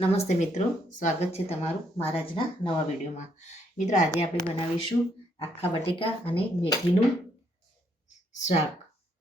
નમસ્તે મિત્રો, સ્વાગત છે તમારું મારા આજના નવા વિડીયોમાં. મિત્રો, આજે આપણે બનાવીશું આખા બટેકા અને મેથીનું શાક.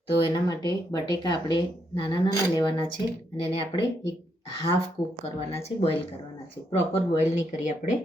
તો એના માટે બટેકા આપણે નાના નાના લેવાના છે અને એને આપણે એક હાફ કૂક કરવાના છે, બોઇલ કરવાના છે. પ્રોપર બોઇલ નહીં કરીએ આપણે.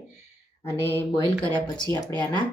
અને બોઇલ કર્યા પછી આપણે આના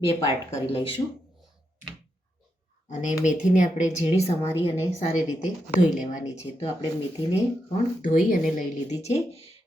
2 પાર્ટ કરી લઈશું. અને મેથીને આપણે ઝીણી સમારી અને સારી રીતે ધોઈ લેવાની છે. તો આપણે મેથીને પણ ધોઈ અને લઈ લીધી છે.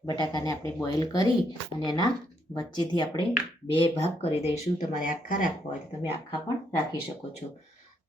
બટાકાને આપણે બોઇલ કરી અને એના વચ્ચેથી આપણે 2 ભાગ કરી દઈશું. તમારે આખા રાખવા હોય તો તમે આખા પણ રાખી શકો છો.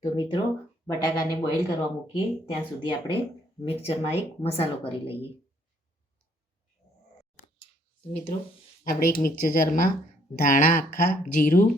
તો મિત્રો, બટાકાને બોઇલ કરવા મૂકીએ ત્યાં સુધી આપણે મિક્સરમાં એક મસાલો કરી લઈએ. મિત્રો, આપણે એક મિક્સર જારમાં ધાણા આખા, જીરું,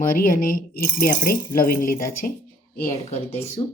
મરી અને 1-2 આપણે લવિંગ લીધા છે, એ એડ કરી દઈશું.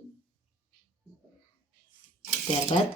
ત્યારબાદ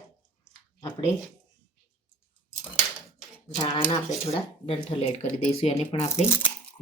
આપણે ધાણાના આપણે થોડા ડંઠલ એડ કરી દઈશું. એને પણ આપણે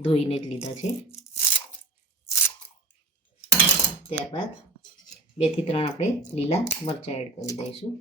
ધોઈને જ લીધા છે. ત્યારબાદ 2 થી 3 આપણે લીલા મરચાં એડ કરી દઈશું.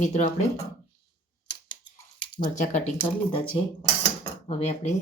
મિત્રો, આપણે મરચાં કટિંગ કરી લીધા છે. હવે આપણે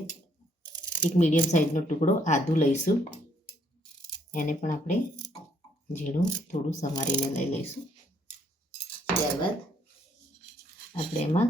એક મીડિયમ સાઇઝનો ટુકડો આદું લઈશું. એને પણ આપણે ઝીણું થોડું સમારીને લઈ લઈશું. ત્યારબાદ આપણે એમાં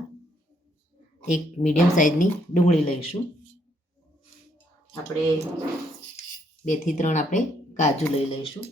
એક મીડિયમ સાઇઝની ડુંગળી લઈશું. આપણે 2 થી 3 આપણે કાજુ લઈ લઈશું.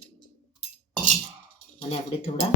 અને આપણે થોડા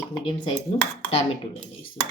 એક મીડિયમ સાઇઝનું ટામેટું લઈ લઈશું.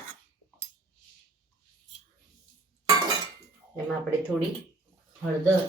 એમાં આપણે થોડી હળદર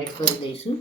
એડ કરી દઈશું.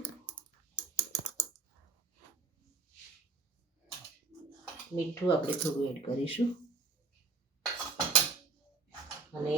મીઠું આપણે થોડું એડ કરીશું. અને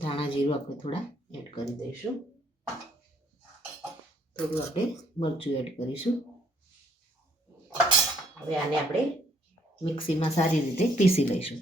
ધાણા જીરું આપણે થોડા એડ કરી દઈશું. થોડું આપણે મરચું એડ કરીશું. હવે આને આપણે મિક્સીમાં સારી રીતે પીસી લઈશું.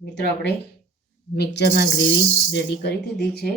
મિત્રો, આપણે મિક્સરમાં ગ્રેવી રેડી કરી દીધી છે.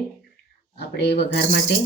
આપણે વઘાર માટે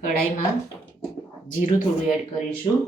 કડાઈમાં જીરું થોડું એડ કરીશું.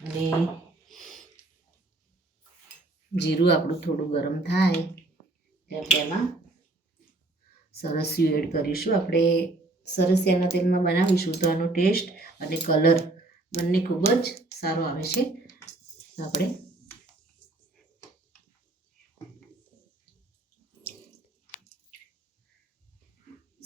અને જીરું આપણું થોડું ગરમ થાય એટલે એમાં સરસિયું એડ કરીશું. આપણે સરસિયાના તેલમાં બનાવીશું તો આનો ટેસ્ટ અને કલર બંને ખૂબ જ સારો આવે છે. તો આપણે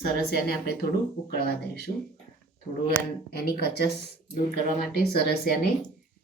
સરસિયાને આપણે થોડું ઉકળવા દઈશું. થોડું એની કચાશ દૂર કરવા માટે સરસિયાને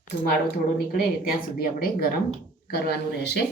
ધુમાડો થોડો નીકળે ત્યાં સુધી આપણે ગરમ કરવાનું રહેશે.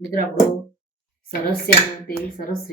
મિત્રો, આપણું સરસિયાનું તેલ સરસ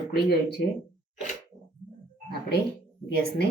ઉકળી ગયું છે. આપણે ગેસને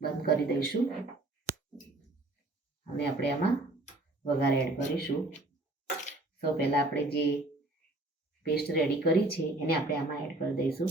બંધ કરી દઈશું. હવે આપણે આમાં વઘાર એડ કરીશું. સૌ પહેલાં આપણે જે પેસ્ટ રેડી કરી છે એને આપણે આમાં એડ કરી દઈશું.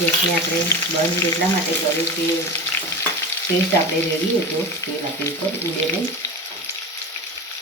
ગેસને આપણે બંધ એટલા માટે કરીએ કે પેસ્ટ આપણે રેડી હતો તેલ આપણી ઉપર ઉડે નહીં.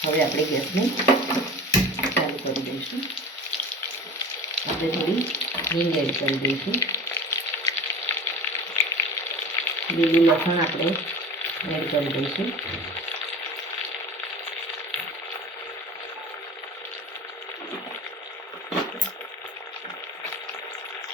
હવે આપણે ગેસને ચાલુ કરી દઈશું. આપણે થોડી હિંગ એડ કરી દઈશું. લીલું લસણ આપણે એડ કરી દઈશું.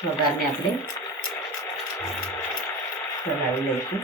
વઘારને આપણે ચલાવી લઈશું.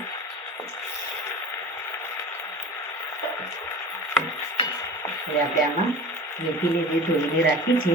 હવે આપણે આમાં મેથીને જે ધોઈને રાખી છે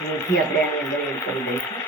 મેથી આપણે આની અંદર એડ કરી દઈશું.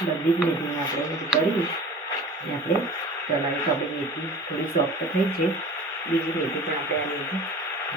બધી જ મેથીને આપણે બધું કરી અને આપણે ચલાવી તો આપણી મેથી થોડી સોફ્ટ થઈ છે. બીજી મેથી પણ આપણે આની અંદર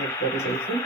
એડ કરી દઈશું.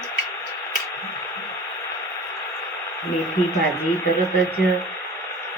મેથી ભાજી તરત જ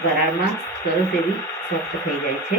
વરાળમાં સરસ એવી સોફ્ટ થઈ જાય છે.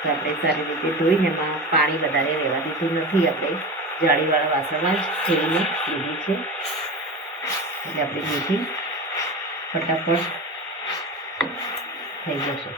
તો આપણે સારી રીતે ધોઈને એમાં પાણી વધારે રહેવા દીધું નથી. આપણે જાળીવાળા વાસણમાં જ ફેરીને લીધી છે. એટલે આપણી મેથી ફટાફટ થઈ જશે.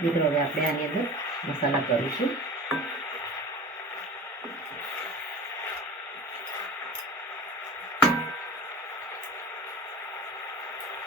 મિત્રો હવે આપણે આની અંદર મસાલા કરીશું.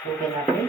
તો પહેલાં આપણે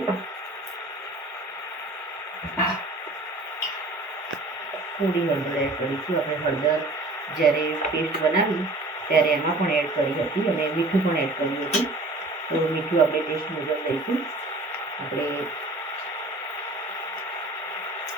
થોડી હળદર એડ કરીશું. આપણે હળદર જ્યારે પેસ્ટ બનાવી ત્યારે એમાં પણ એડ કરી હતી અને મીઠું પણ એડ કર્યું હતું. તો મીઠું આપણે ટેસ્ટ મુજબ લઈશું. આપણે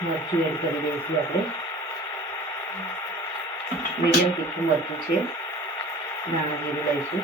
મરચું એડ કરી દઈશું. આપણે મીડિયમ તીખું મરચું છે. નાનું જીરું લઈશું.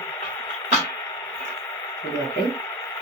થોડું આપણે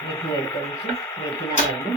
મીઠું એડ કરીશું, મેથીના દાણા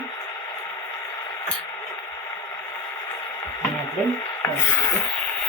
અને આપણે સારી રીતે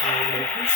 હલાવી લઈશું.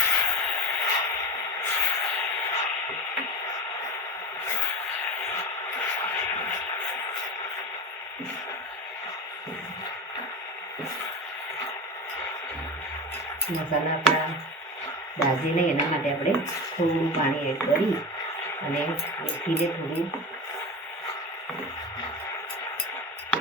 મસાલા આપણા દાજી નહીં એના માટે આપણે થોડું પાણી એડ કરી અને મેથીને થોડું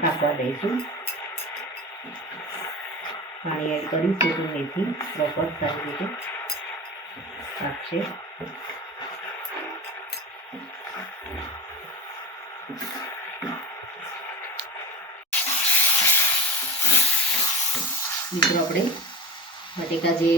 કાપવા દઈશું. પાણી એડ કરીશું તો મેથી પ્રોપર સારી રીતે પાકશે. મિત્રો આપણે બટેકા જે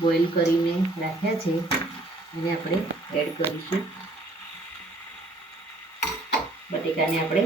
બોઇલ કરીને રાખ્યા છે એને આપણે એડ કરીશું. બટેકાને આપણે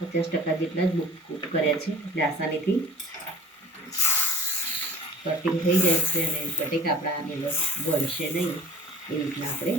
50% જેટલા જ કૂક કર્યા છે. એટલે આસાનીથી કટિંગ થઈ જાય છે અને બટેકા આપણા આની અંદર બળશે નહીં એ રીતના આપણે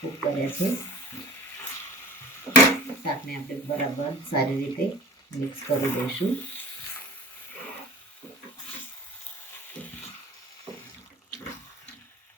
કૂક કર્યા છે. શાકને આપણે બરાબર સારી રીતે મિક્સ કરી દઈશું.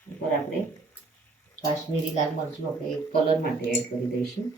ઉપર આપણે કાશ્મીરી લાલ મરચું આપણે કલર માટે એડ કરી દઈશું.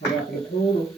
હવે આપણે થોડું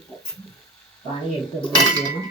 પાણી એડ કરી દઈશું એમાં,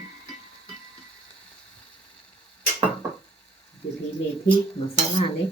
જેથી મેથી મસાલા અને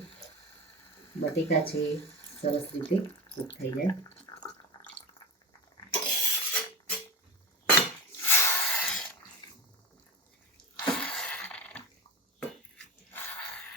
બટેકા છે સરસ રીતે કૂક થઈ જાય.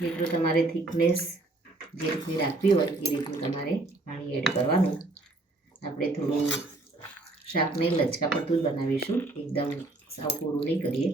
મિત્રો તમારે થિકનેસ જે રીતની રાખવી હોય એ રીતનું તમારે પાણી એડ કરવાનું. આપણે થોડું શાકને લચકા પડતું જ બનાવીશું, એકદમ સાવ પૂરું નહીં કરીએ.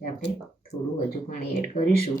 આપણે થોડું હજુ પાણી એડ કરીશું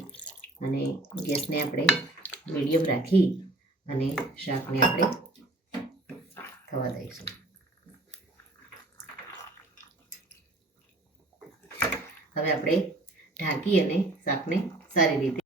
અને ગેસને આપણે મીડિયમ રાખી અને શાકને આપણે થવા દઈશું. હવે આપણે ઢાંકી અને શાકને સારી રીતે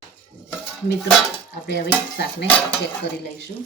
મિત્રો આપણે હવે શાકને ચેક કરી લઈશું.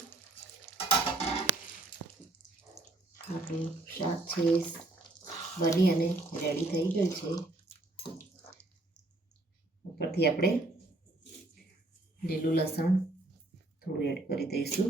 આપણું શાક છે બની અને રેડી થઈ ગયું છે. ઉપરથી આપણે લીલું લસણ થોડું એડ કરી દઈશું.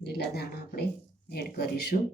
લીલા ધાણા આપણે એડ કરીશું.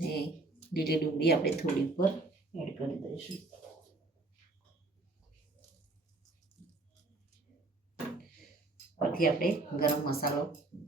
ને લીલી ડુંગળી આપણે થોડી ઉપર એડ કરી દઈશું. પરથી આપણે ગરમ મસાલો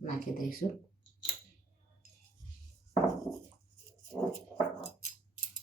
નાખી દઈશું.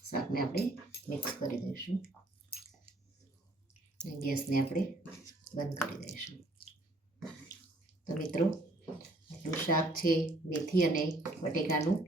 શાકને આપણે મિક્સ કરી દઈશું. ગેસને આપણે બંધ કરી દઈશું. તો મિત્રો આપણું શાક છે મેથી અને બટેકાનું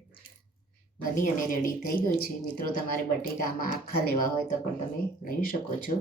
બની અને રેડી થઈ ગઈ છે. મિત્રો તમારે બટેકા આમાં આખા લેવા હોય તો પણ તમે લઈ શકો છો.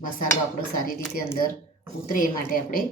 મસાલો આપણો સારી રીતે અંદર ઉતરે એ માટે આપણે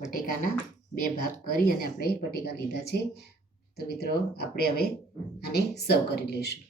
બટેકાના 2 ભાગ કરી અને આપણે બટેકા લીધા છે. તો મિત્રો આપણે હવે આને સર્વ કરી લઈશું.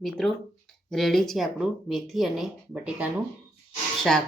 મિત્રો રેડી છે આપણું મેથી અને બટેકાનું શાક.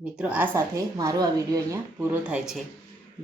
મિત્રો આ સાથે મારો આ વિડીયો અહીંયા પૂરો થાય છે.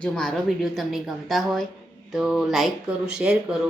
જો મારો વિડીયો તમને ગમતા હોય તો લાઈક કરો, શેર કરો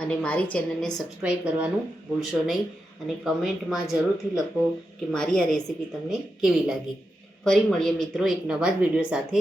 અને મારી ચેનલને સબસ્ક્રાઈબ કરવાનું ભૂલશો નહીં. અને કમેન્ટમાં જરૂરથી લખો કે મારી આ રેસીપી તમને કેવી લાગી. ફરી મળીએ મિત્રો એક નવા જ વિડીયો સાથે.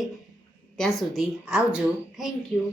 ત્યાં સુધી આવજો. Thank you.